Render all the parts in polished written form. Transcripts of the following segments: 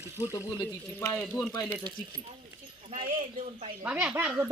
खोटं बोलती ती पाय 2 पायल्याचा चिकी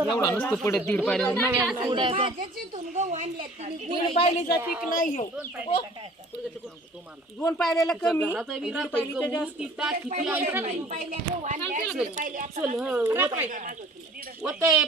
एवढा नुसतं पडत 1.5 पायल्या दीड पायलीचा पीक नाही हो 2 पायल्याला कमी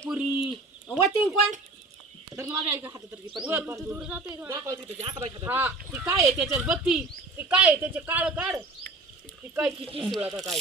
पुरी वतीन कोण हा ती काय आहे त्याच्यात बत्ती ती काय आहे त्याचे काळ काढ ती काय किती सोळा का काय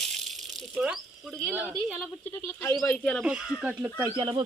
ती सोळा पुढे गेलं होती याला बच्ची टाकलं आई बाई त्याला बघ चिकटलं काय त्याला बघ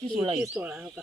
ती सोळा आहे. 16 हो का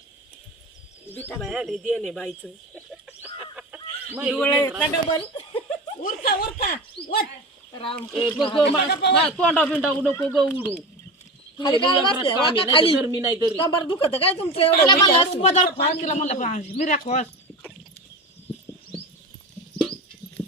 बिटा बाया देणे बाईचं माहिती डोळे नाही. डबल उरका उरका वत राम ए, बघ तोंडा बिंडा नको ग उडू खाली काय बसले? वाका खाली. मी नाही तरी कंबर दुखत काय तुमचं एवढं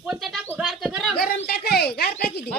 कोणत्या टाकू गार का गरम गरम टाकाय गार टाकी ती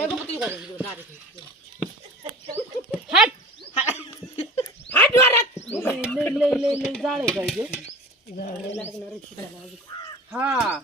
हट हात वरात लय जाळे पाहिजे हा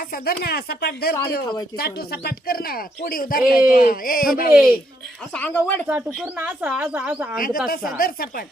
असं धर ना सपाट धर खावायची चाटू सोनाली. सपाट कर ना कोडी उधार ए, थांबे. असं अंगा वड चाटू कर ना असं असं असं अंग तसं तसा धर सपाट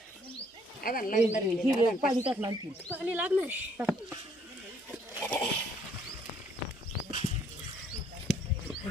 अजून लागणार नाही. ही पाणी टाक ना आणखी. पाणी लागणार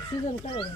सीझन काय आहे?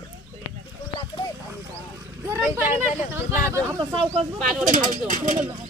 गरम पाणी नाही आता सावकाश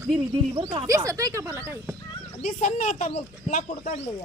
दिरी दिरी बरं का आता दिसत आहे का मला काही दिसन ना आता मग लाकूड काढलं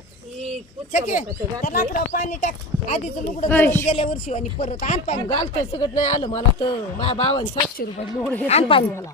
छके त्या लाकडावर पाणी टाक आधीच लुगडं घालून गेल्या वर्षी आणि परत आण पाणी घालते सगळं नाही आलं मला तर माझ्या भावाने 700 रुपये लोड आण पाणी मला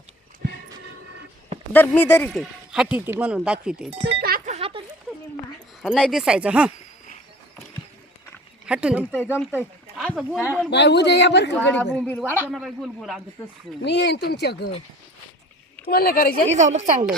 दर मी दरी ते हाटी ती म्हणून दाखविते हातात नाही दिसायचं हा हटून दे. जमतंय जमतंय असं गोल गोल बाई, उद्या या बरं का गडीवर. बोंबील वाडा ना बाई गोल गोल अगं तसं मी येईन तुमच्या घर तुम्हाला नाही करायचं जाऊ चांगलं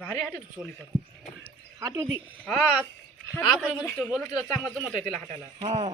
भारी हाटे चोली पण हाटू दे हा आपण म्हणतो बोलू तिला चांगला जमत आहे तिला हाताला हा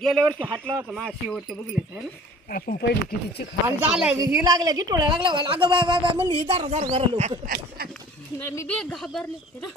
गेल्या वर्षी हाटला होता माझ्या शेवटचे बघलेच आहे ना आपण पहिले किती चिक आणि झालं ही लागल्या की टोळ्या लागल्या व्हायला. अगं बाय बाय बाय म्हणली ही जरा जरा जरा लोक नाही मी बेग घाबरले होते ना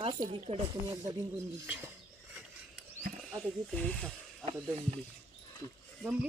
असं की कडक एकदा भिंगून घे आता घेतो आता दमली जमली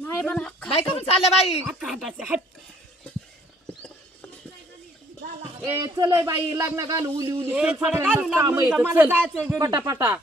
नाही मला बाई करून चाललं बाई अख्खा हाताचे हट ए चल बाई लग्न घालू उली उली ए, चल, थोडं सगळ्यांना घालू काम लागलं, येतं, मला चल. जायचंय घरी. पटा पटा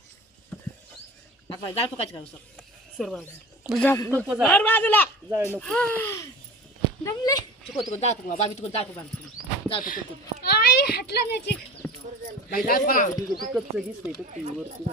आता जातो काय सर सर्व नको जा घर बाजूला जाळ नको दमले चुको तुको जातो का बाबी तुको जातो जातो तुको आई हटला नाही बाई जात बा कच्च दिसतंय तर ती वरती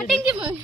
हटेंगे मग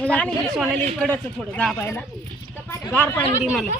पाणी घे सोनाली कडच थोडं दाबायला गार पाणी दे मला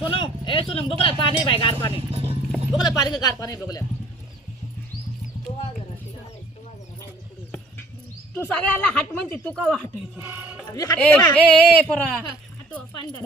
सोनो ए सोनम बघला पाणी बाई गार पाणी बघला पाणी का गार पाणी बघल्या तू सगळ्याला हाट म्हणते तू का हटायची ए ए परा हटो पाणी द्या.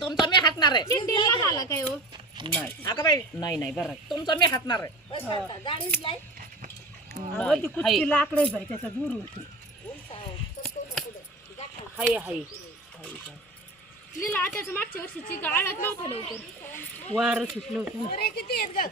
तुमचा मी हातणार आहे चिंटीला झाला काय हो नाही अगं बाई नाही नाही बरं तुमचा मी हातणार आहे अगं ती कुठची लाकडे बाई त्याचा दूर होती हाय हाय लीला आत्याच्या मागच्या वर्षीची गाळत नव्हतं लवकर वार सुटलं होतं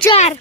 चार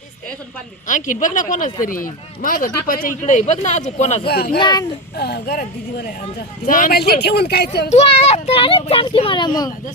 आणखी बघ ना कोणाच तरी माझं दीपाच्या इकडे बघ ना अजून कोणाचं तरी घरात दिदीवर आहे आमचा मोबाईल दे ठेवून काय तू सांगते मला मग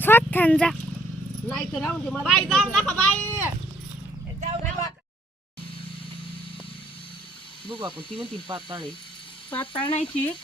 स्वतः जा नाही तर राहून दे मला बाई जाऊ नका बाई बघू आपण 3 पाताळ आहे पातळ नाही चिक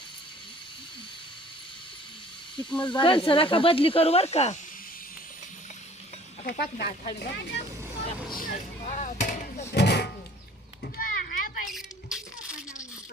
चिकमल झालं का बदली करू बर का आता टाक ना खाली बघ.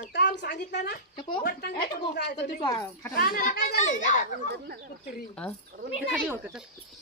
काम सांगितलं ना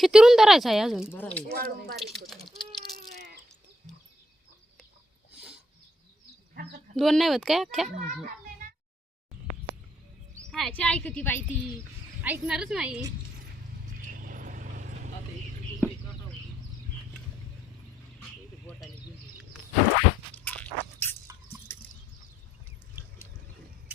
किती रुंद धरायचा आहे अजून बरं आहे दोन नाही होत काय अख्ख्या खायची ऐकती बाई ती ऐकणारच नाही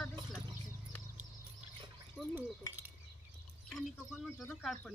काळा दिसला कोण म्हणतो कोणी कोण म्हणतो ना काळ पण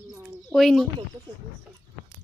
वहिनी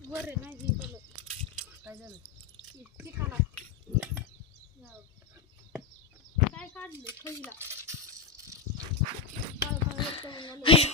वर आहे ना जी कलर काय झालं चिकाला काय काढलं खईला काळ काळ वरतं म्हणलं.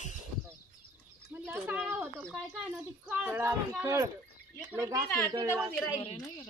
म्हणलं काळा होतो काय काय नव्हती काळ इकडं बी ना, तिथं उभी राहिली.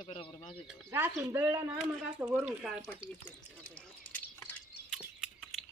घासून दळला ना मग असं वरून काळपट येतो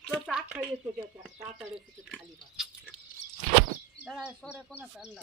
तसं अख्खा येतो त्याच्या कातड्याचं खाली दळा सोऱ्या कोणाचा आणला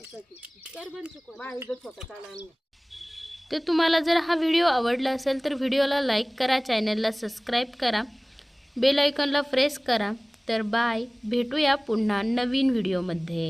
तर पण चुकवा माहीतच होता काल आणला तर तुम्हाला जर हा व्हिडिओ आवडला असेल तर व्हिडिओला लाईक करा, चॅनलला सबस्क्राईब करा, बेल आयकॉनला प्रेस करा. तर बाय, भेटूया पुन्हा नवीन व्हिडिओमध्ये.